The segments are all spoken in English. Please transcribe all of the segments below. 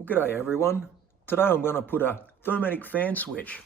Well, g'day everyone. Today I'm going to put a Thermatic fan switch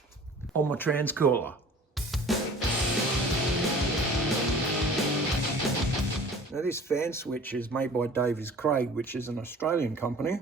on my transcooler. Now this fan switch is made by Davies Craig, which is an Australian company,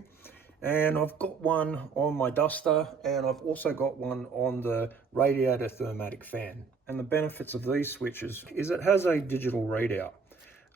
and I've got one on my duster and I've also got one on the radiator Thermatic fan. And the benefits of these switches is it has a digital readout.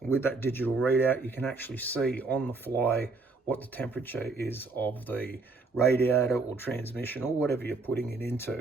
And with that digital readout you can actually see on the fly what the temperature is of the radiator or transmission or whatever you're putting it into.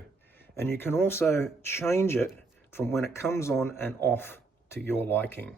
And you can also change it from when it comes on and off to your liking.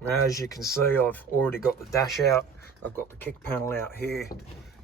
Now, as you can see, I've already got the dash out, I've got the kick panel out here,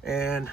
and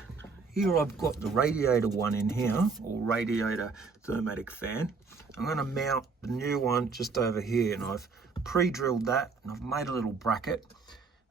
here I've got the radiator one in here, or radiator Thermatic fan. I'm going to mount the new one just over here, and I've pre-drilled that and I've made a little bracket.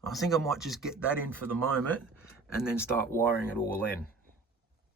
I think I might just get that in for the moment and then start wiring it all in.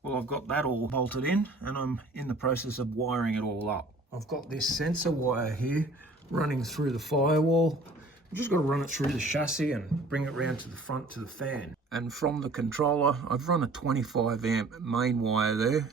Well, I've got that all bolted in and I'm in the process of wiring it all up. I've got this sensor wire here running through the firewall. I've just got to run it through the chassis and bring it round to the front to the fan. And from the controller, I've run a 25 amp main wire there,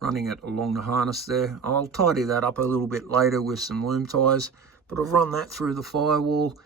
running it along the harness there. I'll tidy that up a little bit later with some loom ties, but I've run that through the firewall.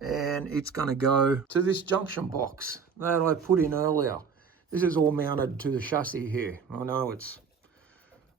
And it's going to go to this junction box that I put in earlier. This is all mounted to the chassis here. I know it's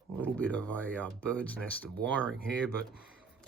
a little bit of a bird's nest of wiring here, but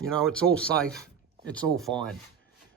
you know, it's all safe, it's all fine.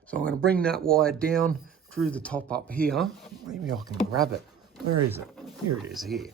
So I'm going to bring that wire down through the top up here. Maybe I can grab it. Where is it? Here it is here.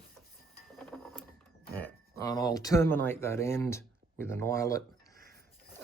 Yeah. And I'll terminate that end with an eyelet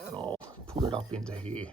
and I'll put it up into here.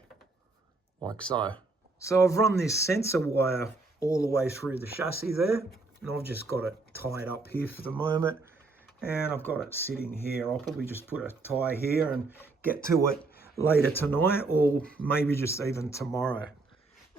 Like so. So I've run this sensor wire all the way through the chassis there, and I've just got it tied up here for the moment, and I've got it sitting here. I'll probably just put a tie here and get to it later tonight, or maybe just even tomorrow.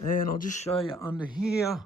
And I'll just show you under here.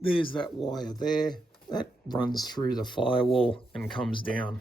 There's that wire there. That runs through the firewall and comes down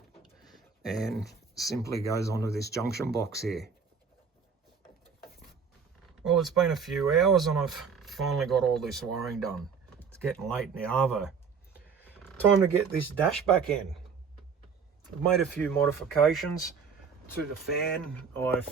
and simply goes onto this junction box here. Well, it's been a few hours and I've finally got all this wiring done. It's getting late in the arvo. Time to get this dash back in. I've made a few modifications to the fan. I've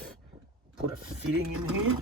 put a fitting in here.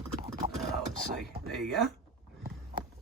Let's see, there you go.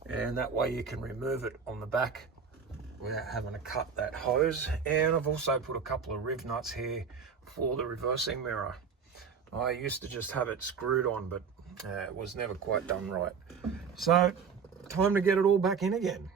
And that way you can remove it on the back without having to cut that hose. And I've also put a couple of riv nuts here for the reversing mirror. I used to just have it screwed on, but it was never quite done right. So, time to get it all back in again.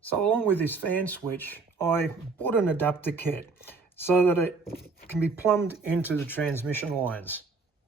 So along with this fan switch, I bought an adapter kit so that it can be plumbed into the transmission lines.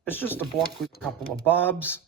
It's just a block with a couple of barbs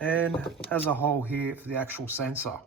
and has a hole here for the actual sensor.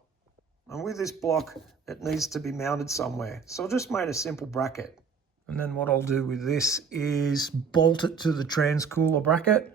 And with this block, it needs to be mounted somewhere. So I just made a simple bracket. And then what I'll do with this is bolt it to the transcooler bracket.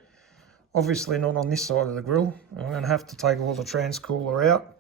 Obviously not on this side of the grill. I'm going to have to take all the transcooler out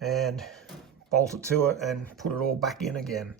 and bolt it to it and put it all back in again.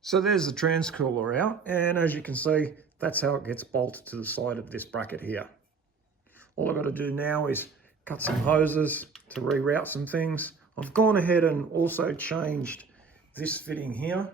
So there's the transcooler out, and as you can see, that's how it gets bolted to the side of this bracket here. All I've got to do now is cut some hoses to reroute some things. I've gone ahead and also changed this fitting here,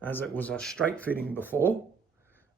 as it was a straight fitting before,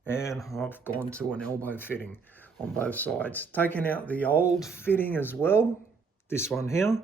and I've gone to an elbow fitting on both sides. Taking out the old fitting as well, this one here,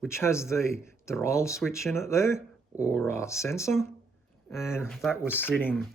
which has the dial switch in it there, or sensor, and that was sitting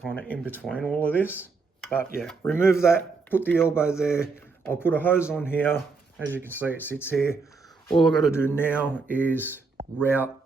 kind of in between all of this. But yeah, remove that, put the elbow there. I'll put a hose on here. As you can see, it sits here. All I've got to do now is route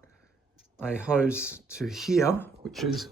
a hose to here, which is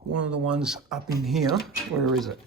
one of the ones up in here. Where is it?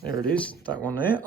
There it is, that one there.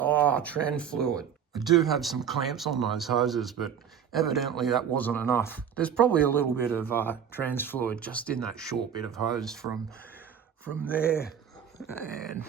Trans fluid. I do have some clamps on those hoses, but evidently that wasn't enough. There's probably a little bit of trans fluid just in that short bit of hose from there and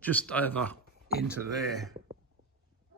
just over into there.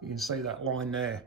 You can see that line there.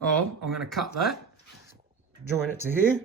I'm going to cut that, join it to here,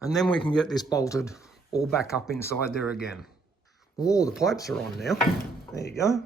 and then we can get this bolted all back up inside there again. Well, all the pipes are on now. There you go.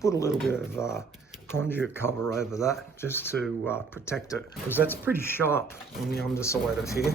Put a little bit of conduit cover over that just to protect it, because that's pretty sharp on the underside of here.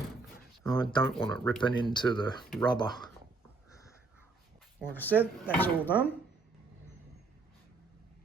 I don't want it ripping into the rubber. Like I said, that's all done.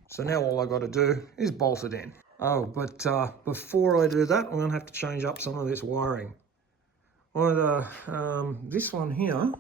So now all I got to do is bolt it in. Oh, but before I do that, I'm going to have to change up some of this wiring. Either this one here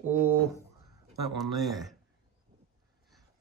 or that one there.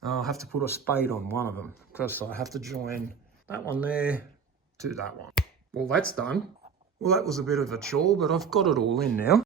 I'll have to put a spade on one of them because I have to join that one there to that one. Well, that's done. Well, that was a bit of a chore, but I've got it all in now.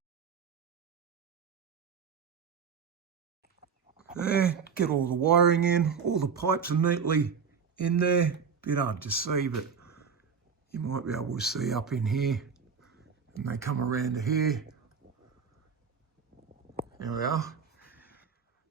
There, get all the wiring in, all the pipes are neatly in there. Bit hard to see, but you might be able to see up in here. And they come around to here. There we are.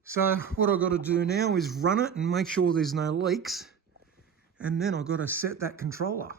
So what I've got to do now is run it and make sure there's no leaks. And then I've got to set that controller.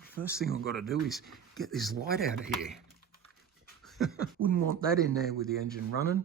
First thing I've got to do is get this light out of here. Wouldn't want that in there with the engine running.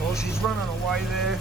Well, she's running away there.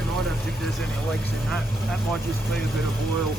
And I don't think there's any leaks in that. That might just be a bit of oil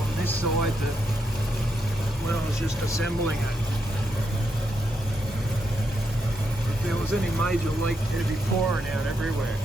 on this side that when I was just assembling it. If there was any major leak, it'd be pouring out everywhere.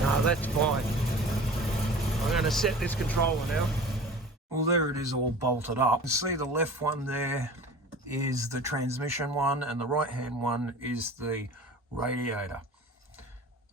No, that's fine. I'm going to set this controller now. Well, there it is all bolted up. You see the left one there is the transmission one and the right hand one is the radiator.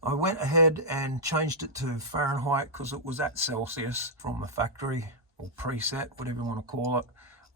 I went ahead and changed it to Fahrenheit because it was at Celsius from the factory, or preset, whatever you want to call it.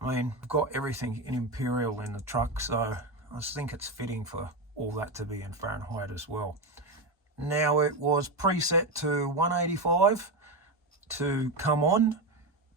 I mean, I've got everything in Imperial in the truck, so I think it's fitting for all that to be in Fahrenheit as well. Now it was preset to 185 to come on,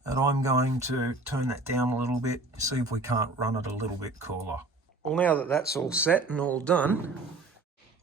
and I'm going to turn that down a little bit, see if we can't run it a little bit cooler. Well, now that that's all set and all done,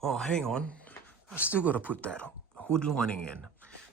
oh, hang on, I've still got to put that hood lining in.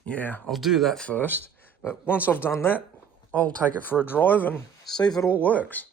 Yeah, I'll do that first, but once I've done that, I'll take it for a drive and see if it all works.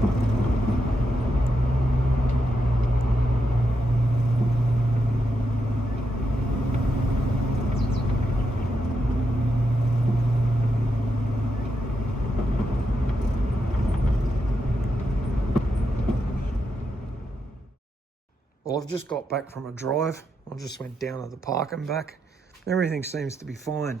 Well, I've just got back from a drive. I just went down to the park and back. Everything seems to be fine.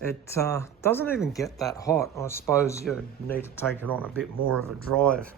It doesn't even get that hot. I suppose you need to take it on a bit more of a drive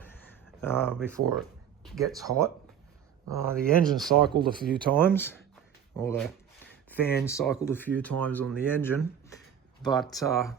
before it gets hot. The engine cycled a few times, or the fan cycled a few times on the engine, but the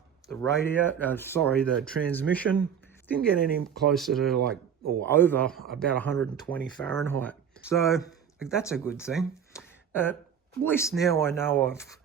transmission didn't get any closer to like, or over about 120 Fahrenheit. So that's a good thing. At least now I know I've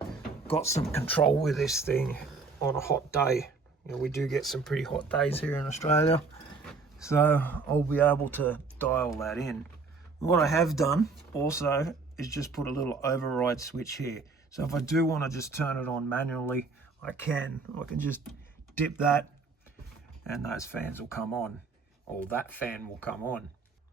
got some control with this thing on a hot day. You know, we do get some pretty hot days here in Australia, so I'll be able to dial that in. What I have done also is just put a little override switch here. So if I do want to just turn it on manually, I can just dip that and those fans will come on, or that fan will come on.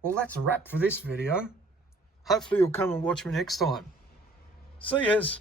Well, that's a wrap for this video. Hopefully you'll come and watch me next time. See yas.